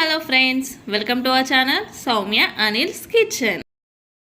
Hello friends, welcome to our channel Soumya Anil's kitchen.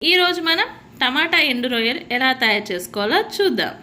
ఈరోజు మనం టమాటా ఎండు రొయ్యలు ఎలా తయారు చేసుకోవాలో చూద్దాం.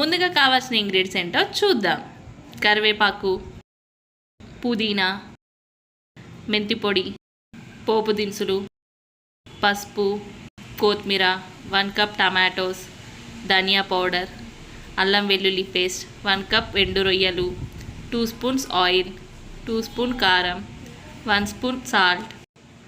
ముందుగా కావాల్సిన ఇంగ్రీడియంట్స్ ఏంటో చూద్దాం. కరివేపాకు, పుదీనా, మెంతి పొడి, పోపు దినుసులు, పసుపు, కొత్తిమీర, 1 కప్ టమాటోస్, ధనియా పౌడర్, అల్లం వెల్లుల్లి పేస్ట్, 1 కప్ ఎండు రొయ్యలు, 2 స్పూన్స్ ఆయిల్, 2 స్పూన్ కారం, 1 స్పూన్ సాల్ట్,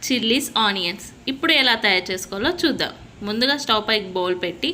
చిల్లీస్, ఆనియన్స్. ఇప్పుడు ఎలా తయారు చేసుకోవాలో చూద్దాం. ముందుగా స్టవ్ పై బౌల్ పెట్టి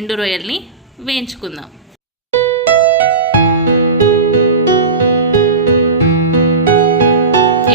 ఎండు రొయ్యల్ని వేయించుకుందాం.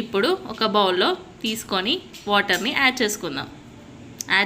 ఇప్పుడు ఒక బౌల్లో తీసుకొని వాటర్ని యాడ్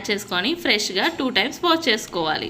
చేసుకొని ఫ్రెష్గా 2 టైమ్స్ వాష్ చేసుకోవాలి.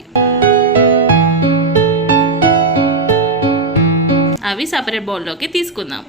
అవి సపరేట్ బౌల్లోకి తీసుకుందాం.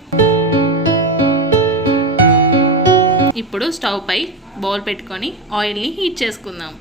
ఇప్పుడు స్టవ్ పై బౌల్ పెట్టుకొని ఆయిల్ని హీట్ చేసుకుందాం.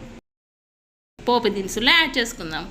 పోపు దినుసులు యాడ్ చేసుకుందాం.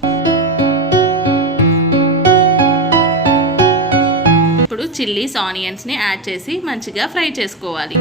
ఇప్పుడు చిల్లీస్, ఆనియన్స్ని యాడ్ చేసి మంచిగా ఫ్రై చేసుకోవాలి.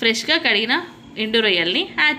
ఫ్రెష్గా కడిగిన ఎండు రొయ్యల్ని యాడ్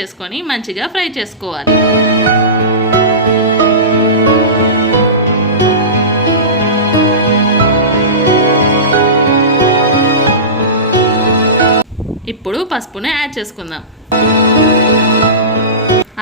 చేసుకొని మంచిగా ఫ్రై చేసుకోవాలి. ఇప్పుడు పసుపుని యాడ్ చేసుకుందాం.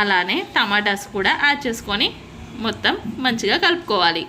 అలానే టమాటాస్ కూడా యాడ్ చేసుకొని మొత్తం మంచిగా కలుపుకోవాలి.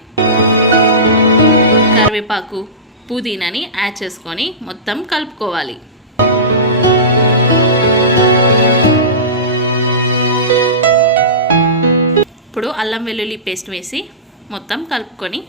కరివేపాకు, పుదీనాని యాడ్ చేసుకొని మొత్తం కలుపుకోవాలి. ఇప్పుడు అల్లం వెల్లుల్లి పేస్ట్ వేసి మొత్తం కలుపుకొని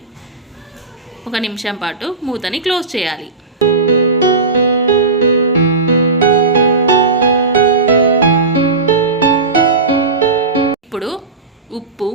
1 నిమిషం పాటు మూతని క్లోజ్ చేయాలి. ఇప్పుడు ఉప్పు,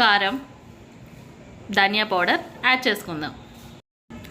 కారం, ధనియా పౌడర్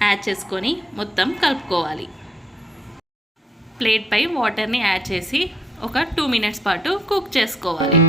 యాడ్ చేసుకొని మొత్తం కలుపుకోవాలి. ప్లేట్పై వాటర్ని యాడ్ చేసి ఒక 2 మినిట్స్ పాటు కుక్ చేసుకోవాలి.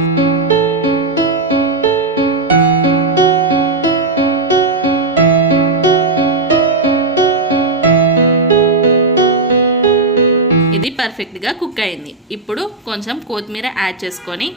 ఇది పర్ఫెక్ట్గా కుక్ అయింది. ఇప్పుడు కొంచెం కొత్తిమీర యాడ్ చేసుకొని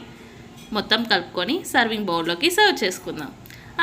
మొత్తం కలుపుకొని సర్వింగ్ బౌల్లోకి సర్వ్ చేసుకుందాం.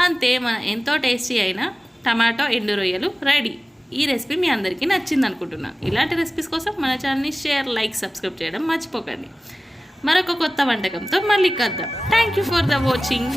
అంతే, మన ఎంతో టేస్టీ అయిన టమాటో ఎండు రొయ్యలు రెడీ. ఈ రెసిపీ మీ అందరికీ నచ్చింది అనుకుంటున్నాను. ఇలాంటి రెసిపీస్ కోసం మన ఛానల్ని షేర్, లైక్, సబ్స్క్రైబ్ చేయడం మర్చిపోకండి. మరొక కొత్త వంటకంతో మళ్ళీ కలుద్దాం. Thank you for the watching.